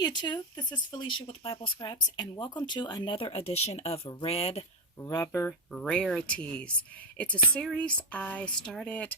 YouTube, this is Felicia with Bible Scraps, and welcome to another edition of Red Rubber Rarities. It's a series I started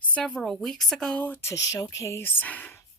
several weeks ago to showcase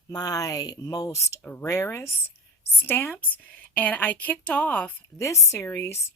my most rarest stamps, and I kicked off this series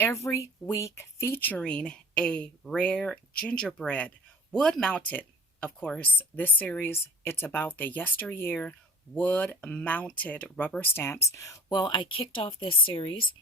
every week featuring a rare gingerbread, wood-mounted. Of course, this series, it's about the yesteryear wood-mounted rubber stamps. Well, I kicked off this series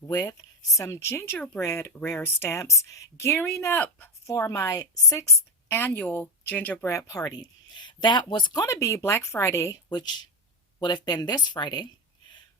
with some gingerbread rare stamps, gearing up for my 6th annual gingerbread party. That was going to be Black Friday, which would have been this Friday.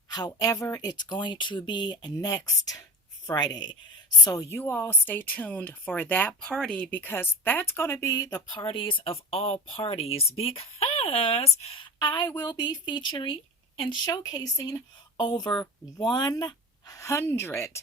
However, it's going to be next Friday. So you all stay tuned for that party, because that's going to be the parties of all parties, because I will be featuring and showcasing over 100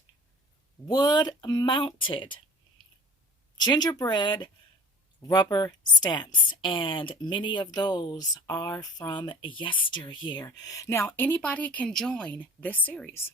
wood-mounted gingerbread rubber stamps, and many of those are from yesteryear. Now, anybody can join this series.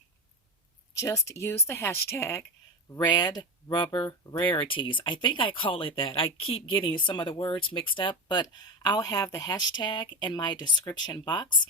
Just use the hashtag Red Rubber Rarities. I think I call it that. I keep getting some of the words mixed up, but I'll have the hashtag in my description box.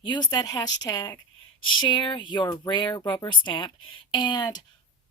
Use that hashtag, share your rare rubber stamp, and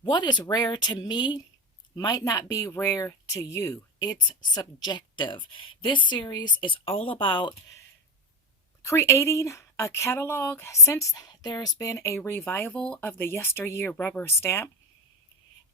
what is rare to me might not be rare to you. It's subjective. This series is all about creating a catalog. Since there's been a revival of the yesteryear rubber stamp,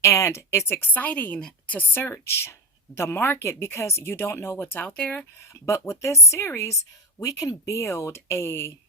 and it's exciting to search the market because you don't know what's out there. But with this series, we can build a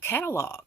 catalog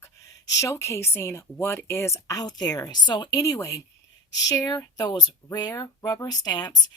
showcasing what is out there. So anyway, share those rare rubber stamps.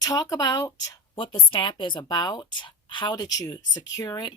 Talk about what the stamp is about. How did you secure it?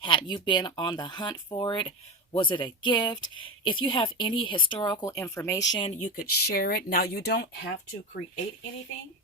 Had you been on the hunt for it? Was it a gift? If you have any historical information, you could share it. Now, you don't have to create anything.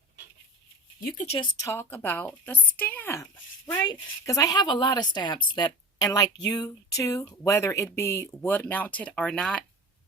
You could just talk about the stamp, right? Because I have a lot of stamps that, and like you too, whether it be wood mounted or not,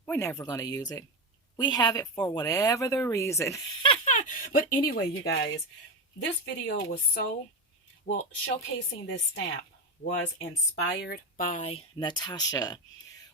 we're never going to use it. We have it for whatever the reason. But anyway, you guys, this video was showcasing this stamp was inspired by Natausha,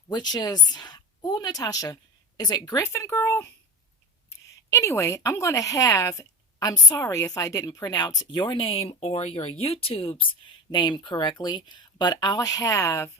which is, oh, Natausha, is it Griffin girl? Anyway, I'm sorry if I didn't pronounce your name or your YouTube's name correctly, but I'll have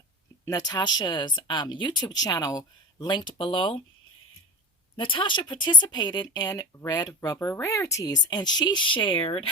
Natausha's YouTube channel linked below. Natausha participated in Red Rubber Rarities, and she shared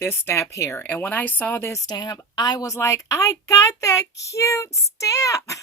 this stamp here. And when I saw this stamp, I was like, I got that cute stamp.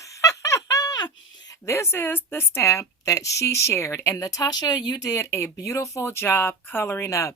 This is the stamp that she shared. And Natausha, you did a beautiful job coloring up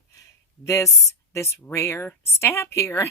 this rare stamp here.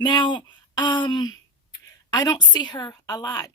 Now, I don't see her a lot.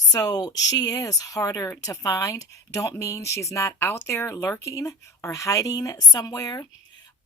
So she is harder to find. Don't mean she's not out there lurking or hiding somewhere,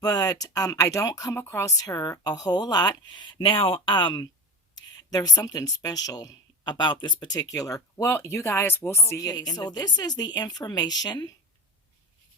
but I don't come across her a whole lot. Now, there's something special about this particular, well, you guys will see it. So this is the information.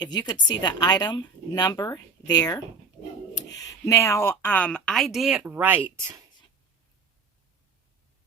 If you could see the item number there. Now, I did write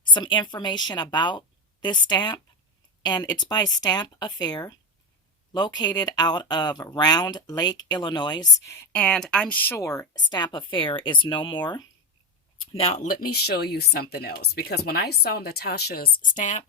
some information about this stamp, and it's by Stamp Affair, located out of Round Lake, Illinois, and I'm sure Stamp Affair is no more. Now, let me show you something else, because when I saw Natausha's stamp,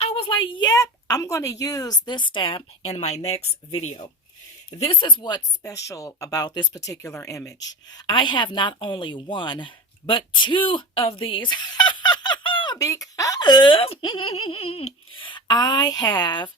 I was like, yep, I'm going to use this stamp in my next video. This is what's special about this particular image. I have not only one, but two of these. Because I have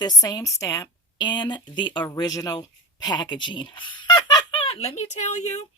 the same stamp in the original packaging. Let me tell you,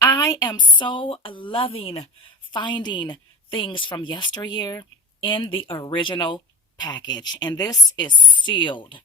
I am so loving finding things from yesteryear in the original package. And this is sealed.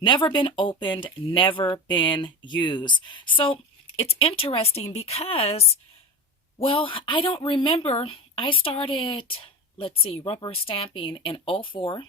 Never been opened, never been used. So it's interesting because Well, I don't remember. I started, let's see, rubber stamping in '04,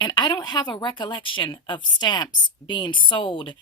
and I don't have a recollection of stamps being sold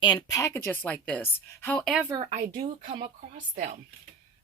in packages like this. However, I do come across them.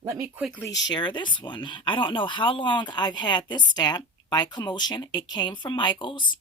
Let me quickly share this one. I don't know how long I've had this stamp by Commotion. It came from Michael's.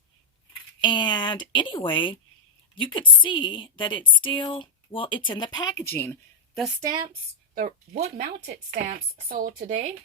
And anyway, you could see that it's still, well, it's in the packaging. The stamps, the wood mounted stamps sold today,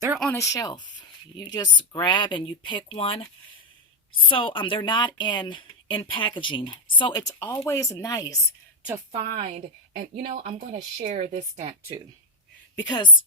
they're on a shelf. You just grab and you pick one. So they're not in packaging. So it's always nice to find, and I'm going to share this stamp too, because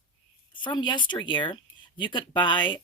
from yesteryear you could buy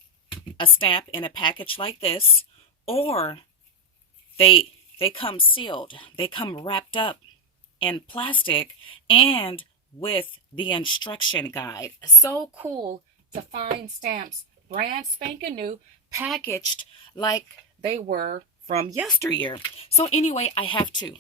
a stamp in a package like this, or they come sealed. They come wrapped up in plastic and with the instruction guide. So cool to find stamps brand spanking new, packaged like they were from yesteryear. So anyway, I have two.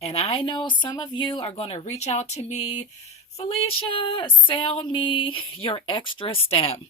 And I know some of you are going to reach out to me, Felicia, sell me your extra stamp.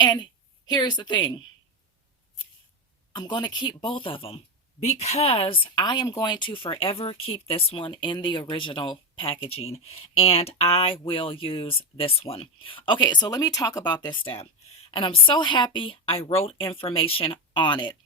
And here's the thing. I'm going to keep both of them because I am going to forever keep this one in the original packaging, and I will use this one. Okay, so let me talk about this stamp. And I'm so happy I wrote information on it.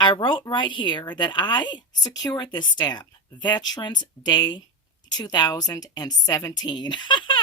I wrote right here that I secured this stamp Veterans Day 2017.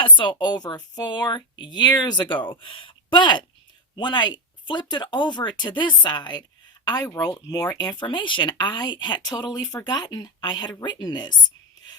So over 4 years ago. But when I flipped it over to this side, I wrote more information. I had totally forgotten I had written this.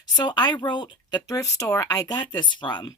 So I wrote the thrift store I got this from.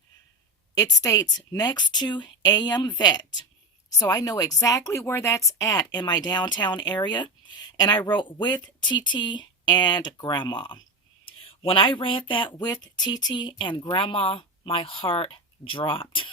It states next to AM Vet. So I know exactly where that's at in my downtown area. And I wrote with TT and Grandma. When I read that with TT and Grandma, my heart dropped.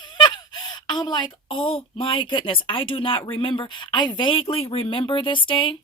I'm like, oh my goodness, I do not remember. I vaguely remember this day.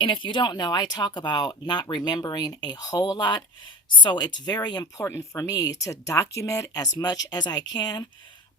And if you don't know, I talk about not remembering a whole lot. So it's very important for me to document as much as I can.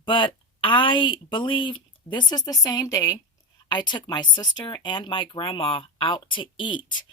But I believe this is the same day I took my sister and my grandma out to eat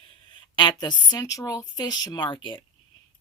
at the Central Fish Market.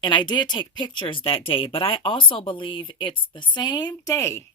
And I did take pictures that day, but I also believe it's the same day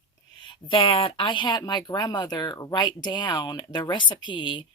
that I had my grandmother write down the recipe.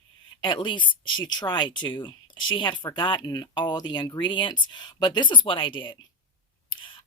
At least she tried to. She had forgotten all the ingredients, but this is what I did.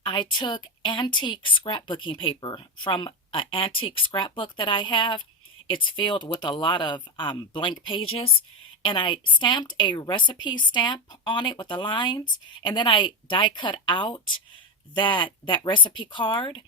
I took antique scrapbooking paper from an antique scrapbook that I have. It's filled with a lot of blank pages, and I stamped a recipe stamp on it with the lines, and then I die cut out that recipe card.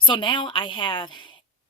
So now I have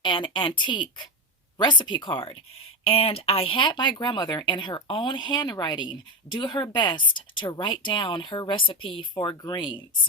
an antique recipe card. And I had my grandmother in her own handwriting do her best to write down her recipe for greens.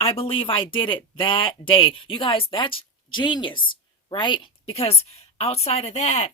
I believe I did it that day. You guys, that's genius, right? Because outside of that,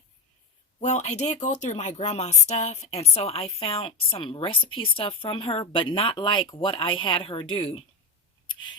well, I did go through my grandma's stuff, and so I found some recipe stuff from her, but not like what I had her do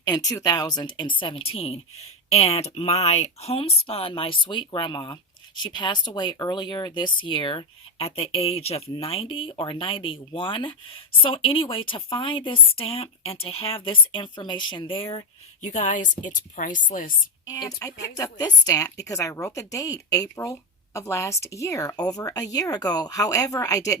in 2017. And my homespun, my sweet grandma, she passed away earlier this year at the age of 90 or 91. So anyway, to find this stamp and to have this information there, you guys, it's priceless. And I picked up this stamp because I wrote the date, April of last year, over a year ago. However, I did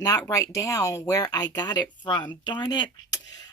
not write down where I got it from. Darn it.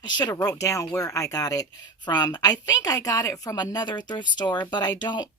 I should have wrote down where I got it from. I think I got it from another thrift store, but I don't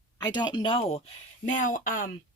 know. Now,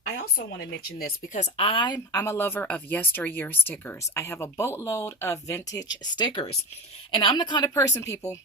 I also want to mention this because I'm a lover of yesteryear stickers. I have a boatload of vintage stickers. And I'm the kind of person, people,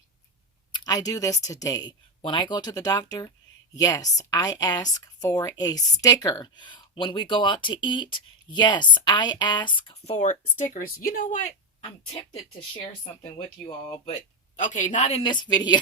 I do this today. When I go to the doctor, yes, I ask for a sticker. When we go out to eat, yes, I ask for stickers. You know what? I'm tempted to share something with you all, but okay, not in this video.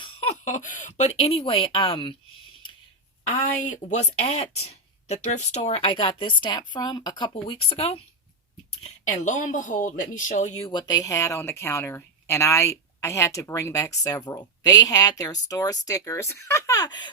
But anyway, I was at the thrift store I got this stamp from a couple weeks ago. And lo and behold, let me show you what they had on the counter. And I I had to bring back several. They had their store stickers.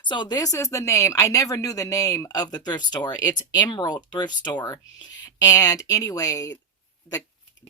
So this is the name. I never knew the name of the thrift store. It's Emerald Thrift Store. And anyway, the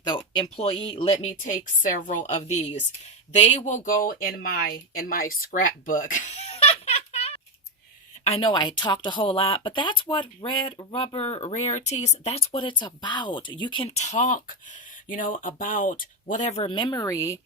the employee let me take several of these. They will go in my scrapbook. I know I talked a whole lot, but that's what Red Rubber Rarities, that's what it's about. You can talk, about whatever memory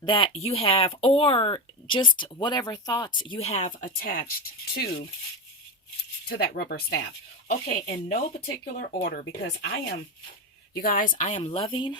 that you have or just whatever thoughts you have attached to that rubber stamp. Okay, in no particular order because you guys, I am loving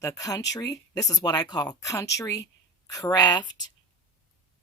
the country. This is what I call country Kraft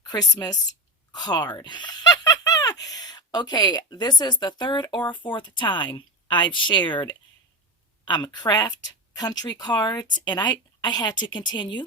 Christmas card. Okay, this is the third or fourth time I've shared Kraft country cards, and I had to continue.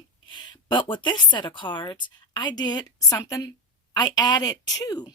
But with this set of cards, I did something. I added to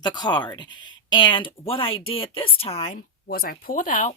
the card. And what I did this time was I pulled out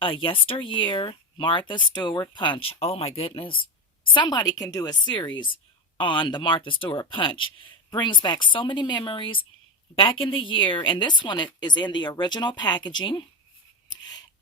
a yesteryear Martha Stewart punch. Oh my goodness. Somebody can do a series on the Martha Stewart punch. Brings back so many memories back in the year. And this one is in the original packaging.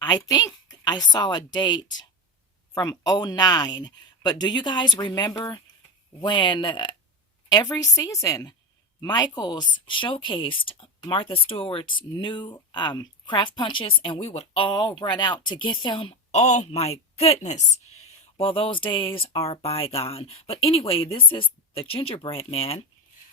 I think I saw a date from '09. But do you guys remember when every season Michaels showcased Martha Stewart's new Kraft punches and we would all run out to get them? Oh my goodness. Well, those days are bygone. But anyway, this is the gingerbread man.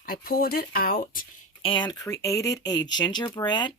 I pulled it out and created a gingerbread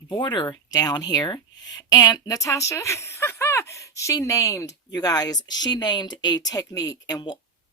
border down here. And Natausha, she named a technique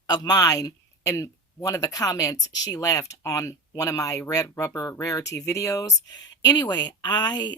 of mine in one of the comments she left on one of my Red Rubber Rarity videos. Anyway, I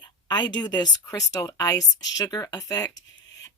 do this crystal ice sugar effect,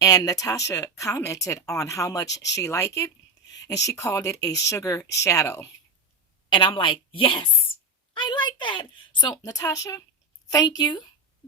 and Natausha commented on how much she liked it, and she called it a sugar shadow. And I'm like, yes, I like that. So Natausha, thank you,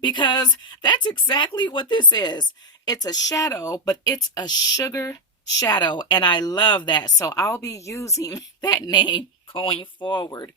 because that's exactly what this is. It's a shadow, but it's a sugar shadow, and I love that. So I'll be using that name going forward.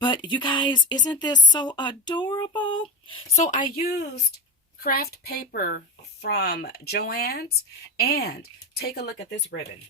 But you guys, isn't this so adorable? So I used craft paper from Joann's, and take a look at this ribbon.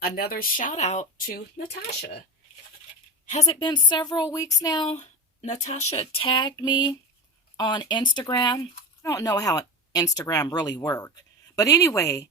Another shout out to Natausha. Has it been several weeks now? Natausha tagged me on Instagram. I don't know how Instagram really works. But anyway,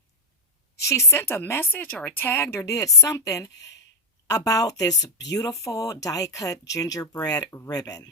she sent a message or tagged or did something about this beautiful die-cut gingerbread ribbon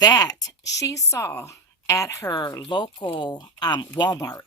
that she saw at her local Walmart.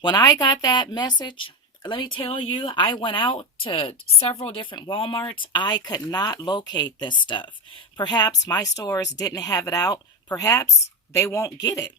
When I got that message, let me tell you, I went out to several different Walmarts. I could not locate this stuff. Perhaps my stores didn't have it out. Perhaps they won't get it.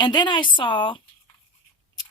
And then I saw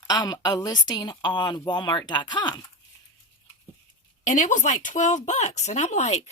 a listing on Walmart.com. And it was like $12. And I'm like,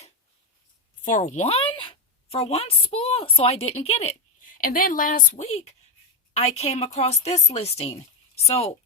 for one spool? So I didn't get it. And then last week, I came across this listing. So,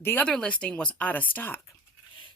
the other listing was out of stock.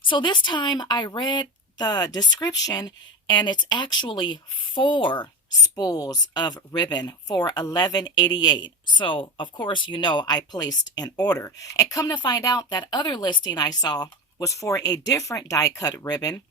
So this time I read the description, and it's actually 4 spools of ribbon for $11.88. So, of course, I placed an order. And come to find out, that other listing I saw was for a different die-cut ribbon,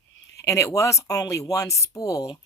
and it was only 1 spool.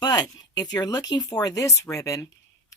But if you're looking for this ribbon,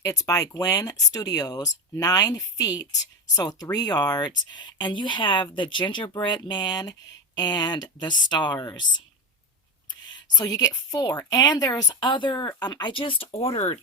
it's by Gwen Studios, 9 feet, so 3 yards, and you have the gingerbread man and the stars. So you get 4, and there's other, I just ordered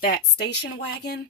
that station wagon.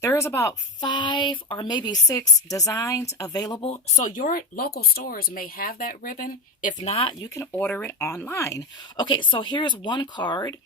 There's about 5 or maybe 6 designs available. So your local stores may have that ribbon. If not, you can order it online. Okay, so here's one card.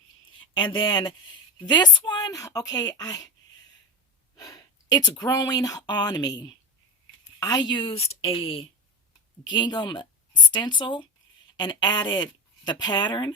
And then this one, okay, it's growing on me. I used a gingham stencil and added the pattern,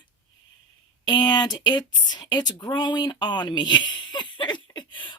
and it's growing on me.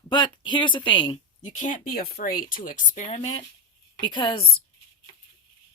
But here's the thing, you can't be afraid to experiment, because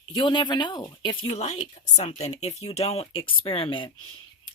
you'll never know if you like something if you don't experiment.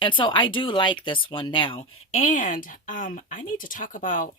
And so I do like this one now. And I need to talk about,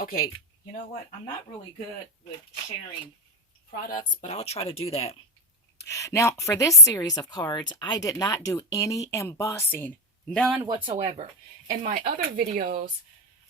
okay, you know what? I'm not really good with sharing products, but I'll try to do that. Now, for this series of cards, I did not do any embossing, none whatsoever. In my other videos,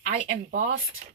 I embossed,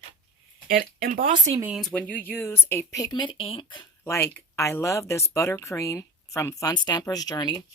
and embossing means when you use a pigment ink, like I love this buttercream from Fun Stamper's Journey.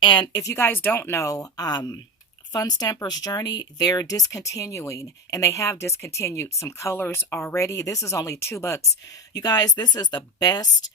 And if you guys don't know, Fun Stamper's Journey, they're discontinuing, and they have discontinued some colors already. This is only $2. You guys, this is the best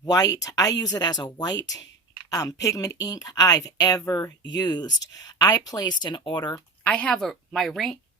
white. I use it as a white pigment ink I've ever used. I placed an order. I have my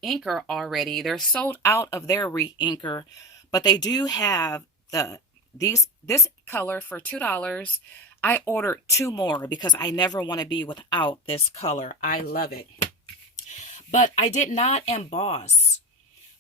inker already. They're sold out of their re-inker, but they do have this color for $2. I ordered 2 more because I never want to be without this color. I love it. But I did not emboss,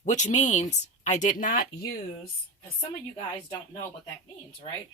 which means I did not use, because some of you guys don't know what that means, right?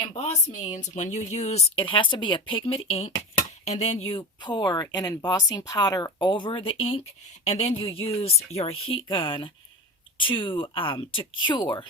Emboss means when you use, it has to be a pigment ink, and then you pour an embossing powder over the ink, and then you use your heat gun to cure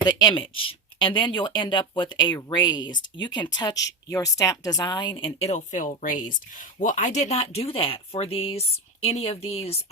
the image. And then you'll end up with a raised. You can touch your stamp design and it'll feel raised. Well, I did not do that for any of these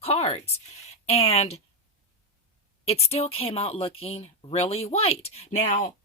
cards. And it still came out looking really white. Now,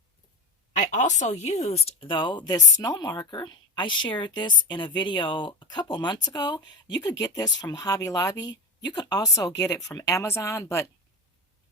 I also used, though, this snow marker. I shared this in a video a couple months ago. You could get this from Hobby Lobby. You could also get it from Amazon, but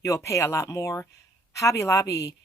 you'll pay a lot more. Hobby Lobby,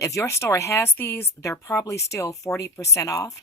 if your store has these, they're probably still 40% off.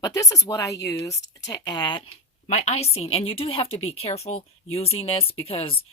But this is what I used to add my icing. And you do have to be careful using this because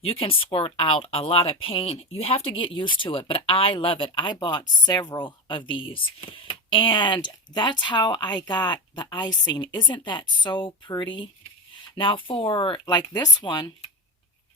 you can squirt out a lot of paint. You have to get used to it, but I love it. I bought several of these, and that's how I got the icing. Isn't that so pretty? Now for like this one,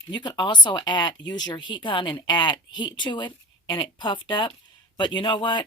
you could also use your heat gun and add heat to it, and it puffed up. But you know what?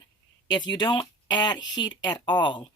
If you don't add heat at all,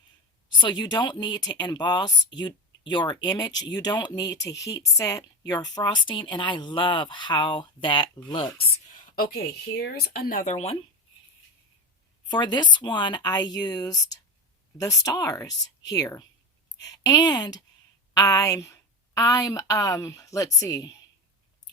so you don't need to emboss your image, you don't need to heat set your frosting, and I love how that looks. Okay, here's another one. For this one, I used the stars here, and let's see,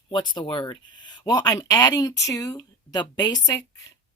what's the word? Well, I'm adding to the basic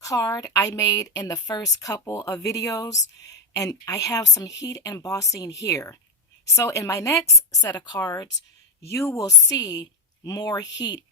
card I made in the first couple of videos, and I have some heat embossing here. So in my next set of cards, you will see more heat,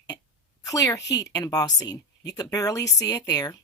clear heat embossing. You could barely see it there.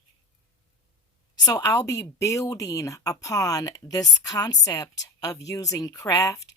So I'll be building upon this concept of using Kraft.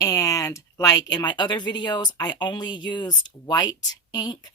And like in my other videos, I only used white ink.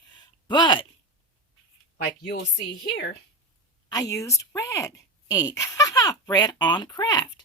But like you'll see here, I used red ink. Red on Kraft.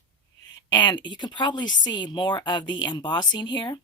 And you can probably see more of the embossing here.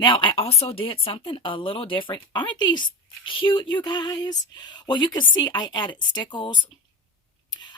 Now, I also did something a little different. Aren't these cute, you guys? Well, you can see I added stickles.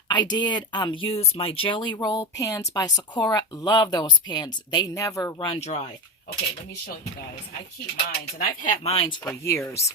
I did use my Jelly Roll pens by Sakura. Love those pens. They never run dry. Okay, let me show you guys. I keep mine, and I've had mine for years.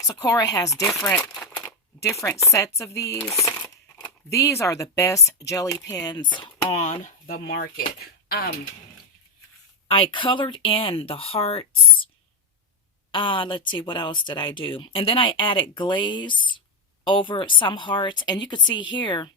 Sakura has different sets of these. These are the best jelly pens on the market. I colored in the hearts. Let's see, what else did I do? And then I added glaze over some hearts. And you could see here,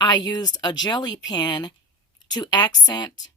I used a jelly pen to accent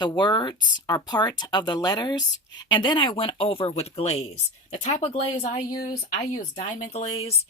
the words or part of the letters. And then I went over with glaze. The type of glaze I use diamond glaze.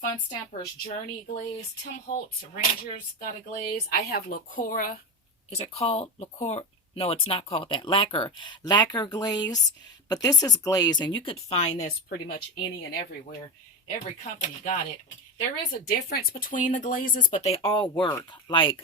Fun Stamper's Journey glaze. Tim Holtz Rangers got a glaze. I have Lacora. Is it called Lacora? No, it's not called that. Lacquer glaze. But this is glaze, and you could find this pretty much any and everywhere. Every company got it. There is a difference between the glazes, but they all work. Like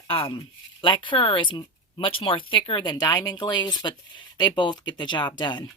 lacquer is much more thicker than diamond glaze, but they both get the job done.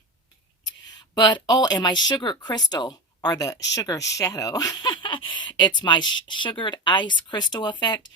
But, oh, and my sugar crystal, or the sugar shadow. It's my sugared ice crystal effect.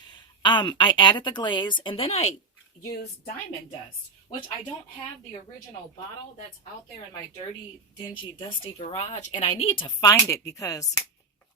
I added the glaze, and then I used diamond dust, which I don't have the original bottle that's out there in my dirty, dingy, dusty garage, and I need to find it because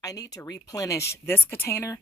I need to replenish this container.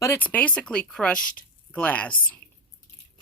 But it's basically crushed glass.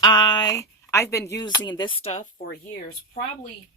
I've been using this stuff for years, probably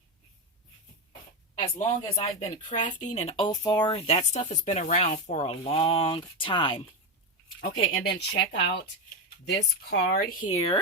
as long as I've been crafting in '04. That stuff has been around for a long time. Okay, and then check out this card here.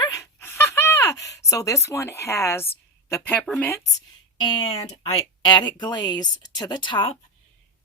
So this one has the peppermint, and I added glaze to the top.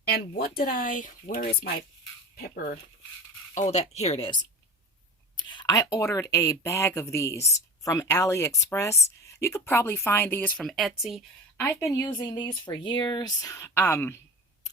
And what did where is my pepper? Oh, here it is. I ordered a bag of these from AliExpress. You could probably find these from Etsy. I've been using these for years. I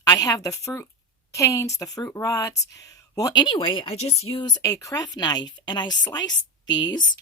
have the fruit canes, the fruit rods. Well, anyway, I just use a craft knife and I slice these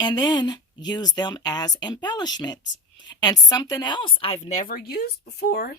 and then use them as embellishments. And something else I've never used before,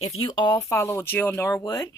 if you all follow Jill Norwood,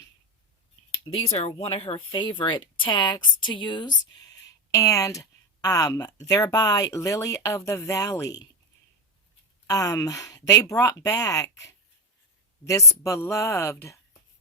these are one of her favorite tags to use. And they're by Lily of the Valley. They brought back this beloved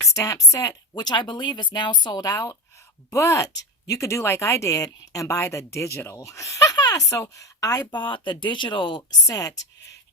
stamp set, which I believe is now sold out, but you could do like I did and buy the digital. So I bought the digital set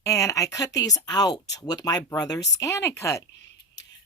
and I cut these out with my brother's Scan and Cut.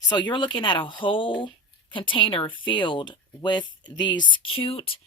So you're looking at a whole container filled with these cute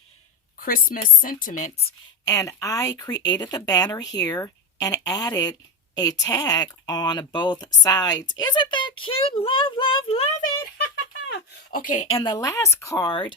Christmas sentiments, and I created the banner here and added a tag on both sides. Isn't that cute? Love it. Okay, and the last card,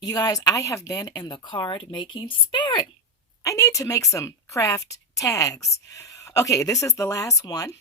you guys, I have been in the card making spirit. I need to make some craft tags. Okay, this is the last one,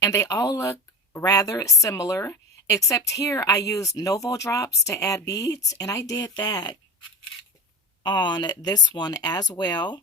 and they all look rather similar, except here I used Novo drops to add beads, and I did that on this one as well.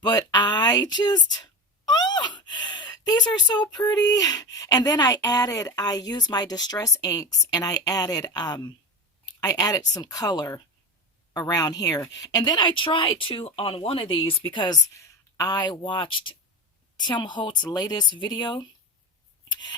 But I just, oh, these are so pretty. And then I used my distress inks and I added some color around here. And then I tried to on one of these because I watched Tim Holtz's latest video.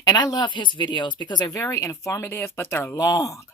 And I love his videos because they're very informative, but they're long.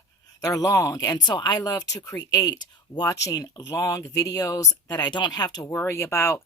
They're long. And so I love to create watching long videos that I don't have to worry about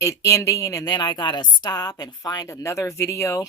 it ending and then I gotta stop and find another video.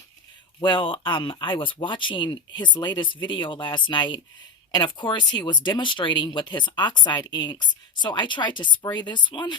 Well, I was watching his latest video last night, and of course he was demonstrating with his oxide inks. So I tried to spray this one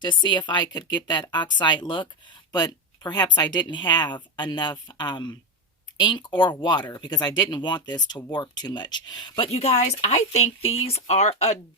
to see if I could get that oxide look, but perhaps I didn't have enough ink or water because I didn't want this to warp too much. But you guys, I think these are adorable.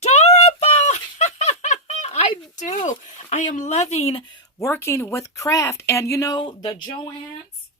I do. I am loving working with craft. And you know, the Joann's,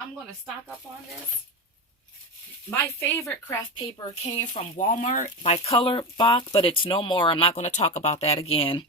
I'm going to stock up on this. My favorite craft paper came from Walmart by Colorbach, but it's no more. I'm not going to talk about that again.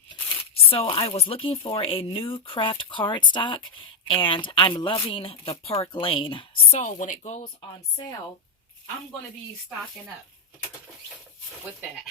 So I was looking for a new craft cardstock, and I'm loving the Park Lane. So when it goes on sale, I'm going to be stocking up with that.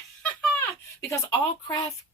Because all craft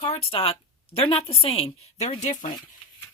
cardstock, they're not the same. They're different.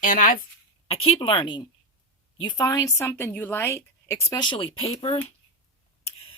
And I keep learning. You find something you like, especially paper.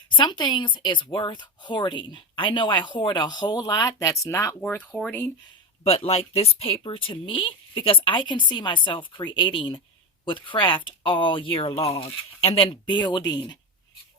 Some things is worth hoarding. I know I hoard a whole lot that's not worth hoarding, but like this paper to me, because I can see myself creating with craft all year long and then building.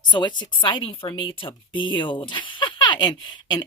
So it's exciting for me to build and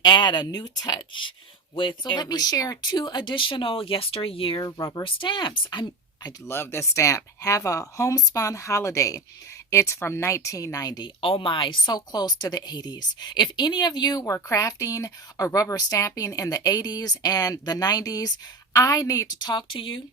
add a new touch with. So let me share 2 additional yesteryear rubber stamps. I love this stamp. Have a homespun holiday. It's from 1990. Oh my, so close to the 80s. If any of you were crafting or rubber stamping in the 80s and the 90s, I need to talk to you.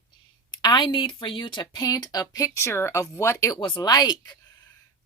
I need for you to paint a picture of what it was like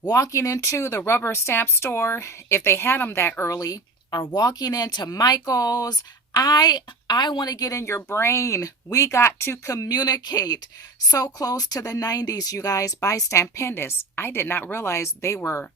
walking into the rubber stamp store, if they had them that early, or walking into Michael's. I want to get in your brain. We got to communicate. So close to the 90s, you guys, by Stampendos. I did not realize they were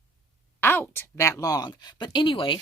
out that long. But anyway,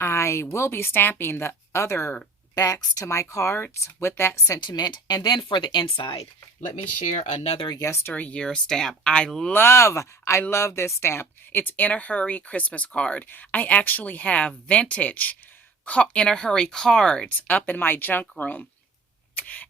I will be stamping the other backs to my cards with that sentiment. And then for the inside, let me share another yesteryear stamp. I love this stamp. It's In a Hurry Christmas card. I actually have vintage In a Hurry cards up in my junk room.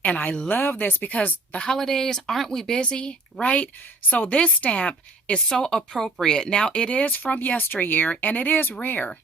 And I love this because the holidays, aren't we busy, right? So this stamp is so appropriate. Now, it is from yesteryear and it is rare.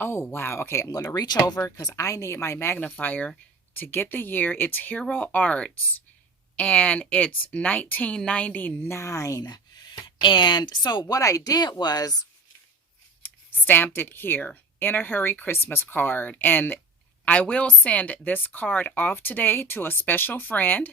Oh, wow. Okay, I'm going to reach over because I need my magnifier to get the year. It's Hero Arts and it's 1999. And so what I did was stamped it here, In a Hurry Christmas card. And I will send this card off today to a special friend.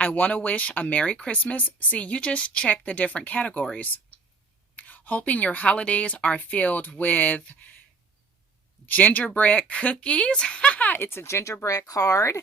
I want to wish a Merry Christmas. See, you just check the different categories. Hoping your holidays are filled with gingerbread cookies. It's a gingerbread card.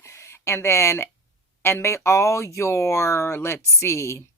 And may all your, let's see,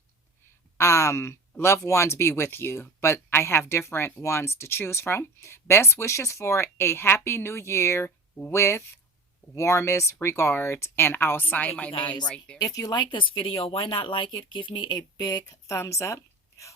loved ones be with you. But I have different ones to choose from. Best wishes for a happy new year with warmest regards. And I'll sign my name right there. If you like this video, why not like it? Give me a big thumbs up.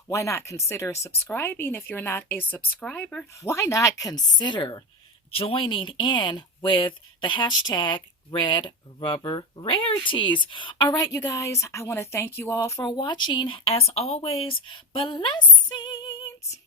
Why not consider subscribing if you're not a subscriber? Why not consider joining in with the hashtag redrubberrarities. All right, you guys, I want to thank you all for watching. As always, blessings.